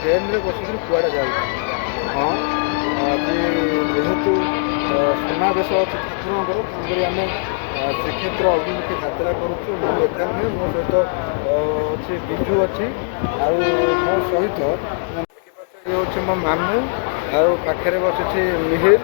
Train रे बसिक कुआड़े जाऊँ हाँ जेहेतु सुनावेश अच्छे ठाकुर तेणुक आम श्रीक्षेत्र अभिमुखे यात्रा करुचु मुझे एका नुहे मो सहित अच्छे बिजु अच्छी मो सहित ये हूँ मो मामू आखिर बसी मिहिर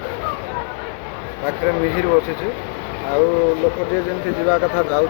बसी लोक जी जमी जावा कथा जाऊँ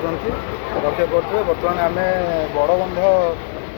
लक्ष्य करते बर्तमान आम बड़बंध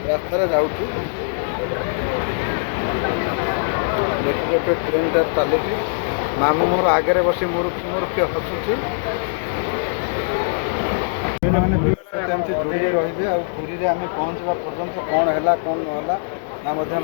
रास्तार जाऊँ देखिए ट्रेनटा चलुची मामू मोर आगे बसी मुरुखी हसुची मैंने जोड़ी रे आुरी आम पहुँचा पर्यंत कौन है कौन ना आम आपण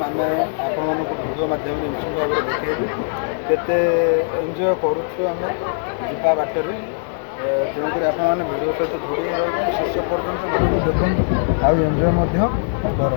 भिडियो मध्यम निश्चित भाव में देखेबू केते एंजय करुँ जीवा बाटर तेणुक भिडियो सहित जोड़ी रही शेष पर्यटन देखते आंजय कर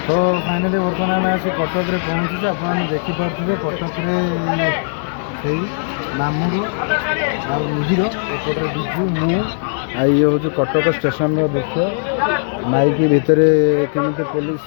तो फाइनाली बर्तमान आम आसी कटक रे पहुँचुचे आपने देखिपे कटक से मामूर मिहिर एपटे बिजु मु ये हूँ कटक स्टेशन दृश्य माइक भितर केमी पुलिस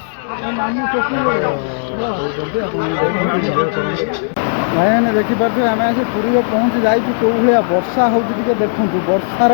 भाई देखिपे आम आसी पुरी में पहुँची जाइए कौ भाया वर्षा हो देखूँ वर्षार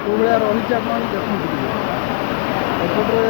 कौ भाया रही आप देखूँ एपटे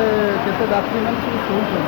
केते यात्री मैंने सब शोचुं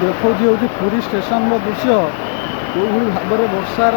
देखा हूँ पुरी स्टेशन दृश्य कौ भाव में वर्षार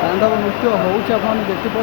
तांडव नृत्य हो देखिपे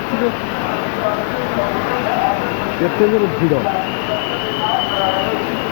केते जोर भिड़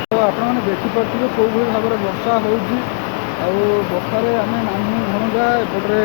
तो आपने देखिपे कौ भाव में वर्षा हो वर्षार आम मामू भणजा एपटे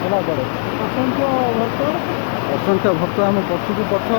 गला पड़े असंख्य भक्त आम पछकू पछ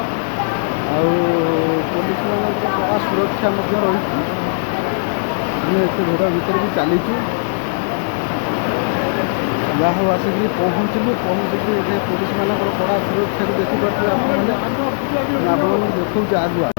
पुलिस मान कड़ा सुरक्षा रही एत भिड़ भर भी चलीचु जहाँ हूँ आसिक पहुँचलु पहुँचिकी पुलिस मान कड़ा सुरक्षा को देखिपे आपको देखा आगुआ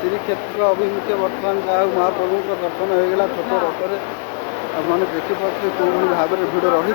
श्रीक्षेत्र अभिमुखे बर्तमान जहाँ महाप्रभु दर्शन होगा छोट रथरे आपने देखिपे कौ भाव में भिड़ रही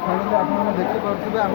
फाइनाली आपने देखिपे आम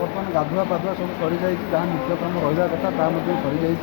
बर्तमान गाधुआ पाधुआ सब सरी जाए जहाँ नित्यक्रम रहा कथा सरी जाए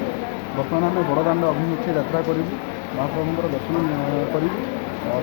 बर्तमान आम बड़दाण्ड अभिमुखे यात्रा करूँ महाप्रभुଙ୍କର दर्शन करूँ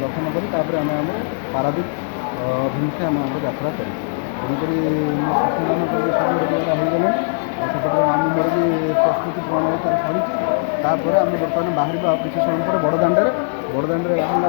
दर्शन कर आम आम पारादीप अभिमुखे आम आम यात्रा करूँ तेणुक मो साथी मानक सब रेडीगला हो गले सेपटे मामू मोर भी प्रस्तुति प्रणाली सरी तापर आम बर्तमान बाहर किसी समय पर बड़दाण्डे बाहरला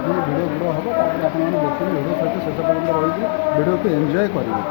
भिड़ भिड़ हम आपने देखिए भिडियो सहित शेष पर्यटन रही भिडियो को एंजय करेंगे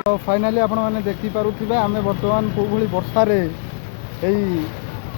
तो फाइनाली आपने देखिपे आम बर्तमान कौ भाई वर्षार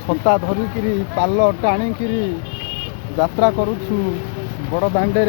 छता धरिकी पाल टाणिकी यात्रा करुछु बड़दाण्डे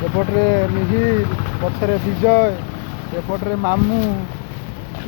एपटे मिहिर पछरे विजय एपटे मामू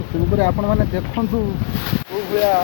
तेणुक आपण मैंने देखूँ कौ भाया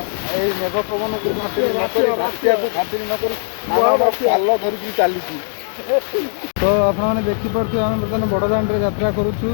मेघ पवन को खातिर नक पाल धरिकी चली तो आपने देखिपे आम बर्तमान बड़दाण्डे यात्रा करुछु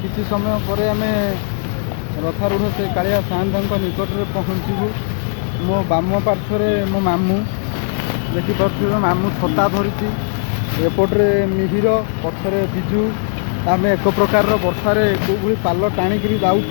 किसी समय पर आम रथारूढ़ से कालिया साहंत निकट में पहुँचू मो बाम पार्श्वे मो मामू देखिपे मामू छता धरी एपटे मिहिर पछरे बिजु आम एक प्रकार वर्षार कौ भाई पाल टाणिकी जाऊँ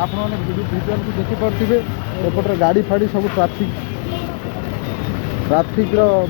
आपने भिजुआल को देखिपे एपटे गाड़ी फाड़ी सब ट्राफिक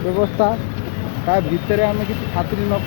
व्यवस्था ता भितर आम किसी खातिर नक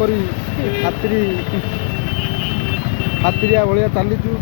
खातिरिया भाया चलीचु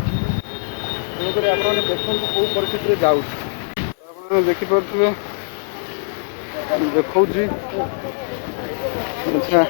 तेणुक आपने देखूँ कौ परिस्थिति जाऊँ आप देखिपे देखा अच्छा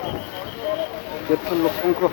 କେତେ ଲୋକଙ୍କ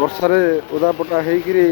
ବର୍ଷାରେ ଓଦାପଟା ହେଇକିରି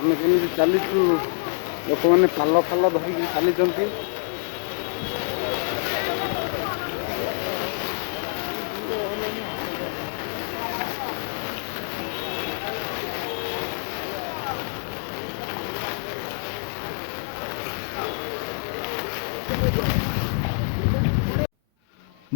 ଆମେ କେମିତି ଚାଲିଛୁ। ଲୋକମାନେ ପାଲ ଫାଲ ଧରିକି ଚାଲିଛନ୍ତି।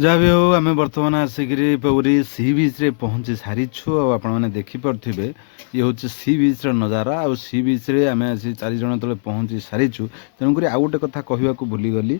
ଯାହା ବି ହଉ ଆମେ ବର୍ତ୍ତମାନ ଆସିକିରି ପୁରୀ ସି ବିଚ୍ରେ ପହଞ୍ଚି ସାରିଛୁ। ଆଉ ଆପଣମାନେ ଦେଖିପାରୁଥିବେ ଇଏ ହେଉଛି ସି ବିଚ୍ର ନଜାରା। ଆଉ ସି ବିଚ୍ରେ ଆମେ ଆସି 4 ଜଣ ତଳେ ପହଞ୍ଚି ସାରିଛୁ। ତେଣୁକରି ଆଉ ଗୋଟେ କଥା କହିବାକୁ ଭୁଲିଗଲି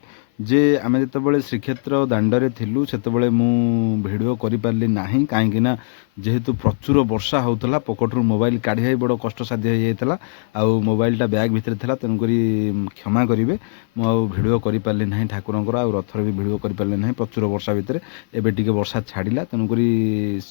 ଯେ ଆମେ ଯେତେବେଳେ ଶ୍ରୀକ୍ଷେତ୍ର ଦାଣ୍ଡରେ ଥିଲୁ ସେତେବେଳେ ମୁଁ ଭିଡ଼ିଓ କରିପାରିଲି ନାହିଁ, କାହିଁକିନା ଯେହେତୁ ପ୍ରଚୁର ବର୍ଷା ହେଉଥିଲା ପକେଟରୁ ମୋବାଇଲ କାଢ଼ିବା ବି ବଡ଼ କଷ୍ଟସାଧ୍ୟ ହେଇଯାଇଥିଲା। ଆଉ ମୋବାଇଲଟା ବ୍ୟାଗ୍ ଭିତରେ ଥିଲା, ତେଣୁକରି କ୍ଷମା କରିବେ ମୁଁ ଆଉ ଭିଡ଼ିଓ କରିପାରିଲି ନାହିଁ ଠାକୁରଙ୍କର, ଆଉ ରଥରେ ବି ଭିଡ଼ିଓ କରିପାରିଲି ନାହିଁ ପ୍ରଚୁର ବର୍ଷା ଭିତରେ। ଏବେ ଟିକେ ବର୍ଷା ଛାଡ଼ିଲା, ତେଣୁକରି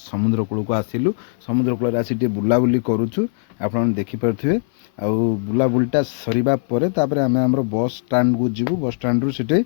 ସମୁଦ୍ର କୂଳକୁ ଆସିଲୁ। ସମୁଦ୍ର କୂଳରେ ଆସି ଟିକେ ବୁଲାବୁଲି କରୁଛୁ, ଆପଣମାନେ ଦେଖିପାରୁଥିବେ। ଆଉ ବୁଲାବୁଲିଟା ସରିବା ପରେ ତାପରେ ଆମେ ଆମର ବସ୍ ଷ୍ଟାଣ୍ଡକୁ ଯିବୁ। ବସ୍ ଷ୍ଟାଣ୍ଡରୁ ସେଠି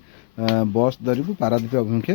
ବସ୍ ଧରିବୁ, ପାରାଦ୍ୱୀପ ଅଭିମୁଖେ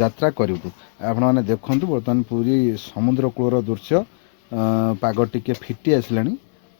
ଯାତ୍ରା କରିବୁ। ଆପଣମାନେ ଦେଖନ୍ତୁ ବର୍ତ୍ତମାନ ପୁରୀ ସମୁଦ୍ର କୂଳର ଦୃଶ୍ୟ। ପାଗ ଟିକେ ଫିଟି ଆସିଲାଣି,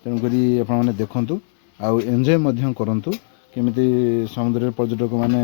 ତେଣୁକରି ଆପଣମାନେ ଦେଖନ୍ତୁ ଆଉ ଏନ୍ଜୟ ମଧ୍ୟ କରନ୍ତୁ କେମିତି ସମୁଦ୍ରରେ ପର୍ଯ୍ୟଟକମାନେ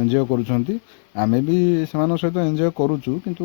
ଏନ୍ଜୟ କରୁଛନ୍ତି। ଆମେ ବି ସେମାନଙ୍କ ସହିତ ଏନ୍ଜୟ କରୁଛୁ, କିନ୍ତୁ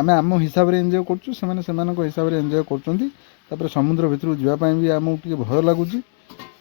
ଆମେ ଆମ ହିସାବରେ ଏନ୍ଜୟ କରୁଛୁ, ସେମାନେ ସେମାନଙ୍କ ହିସାବରେ ଏନ୍ଜୟ କରୁଛନ୍ତି। ତାପରେ ସମୁଦ୍ର ଭିତରକୁ ଯିବା ପାଇଁ ବି ଆମକୁ ଟିକେ ଭୟ ଲାଗୁଛି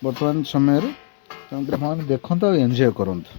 ବର୍ତ୍ତମାନ ସମୟରେ। ତେଣୁକରି ଆପଣମାନେ ଦେଖନ୍ତୁ ଆଉ ଏନ୍ଜୟ କରନ୍ତୁ।